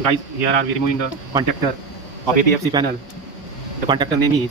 Guys, here are we removing the contactor of APFC panel. The contactor name is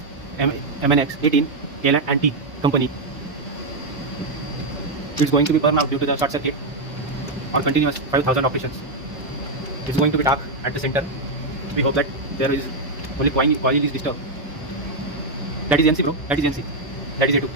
MNX 18 L&T company. It's going to be burned out due to the short circuit on continuous 5000 operations. It's going to be dark at the center. We hope that there is only coil is disturbed. That is NC, bro. That is NC. That is A2.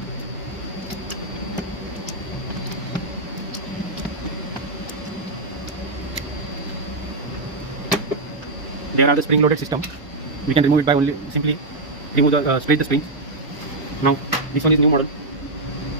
There are the spring loaded system. We can remove it by only simply remove the straight the springs. Now this one is new model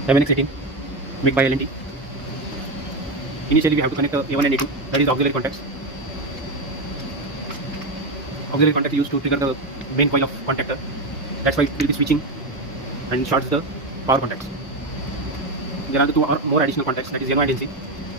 MNX18 made by LT. Initially we have to connect the A1 and A2, that is auxiliary contacts. Auxiliary contact used to trigger the main coil of contactor. That's why it will be switching and shorts the power contacts. There are the two or more additional contacts, that is NO and NC.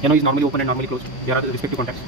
NO is normally open and normally closed. There are the respective contacts.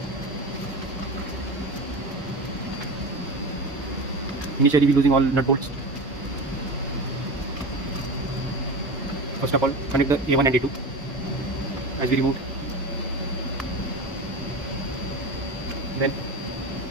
Initially we are using all nut bolts. First of all, connect the A1 and A2 as we removed. Then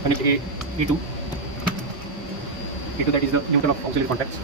connect E2. E2, that is the neutral of auxiliary contacts.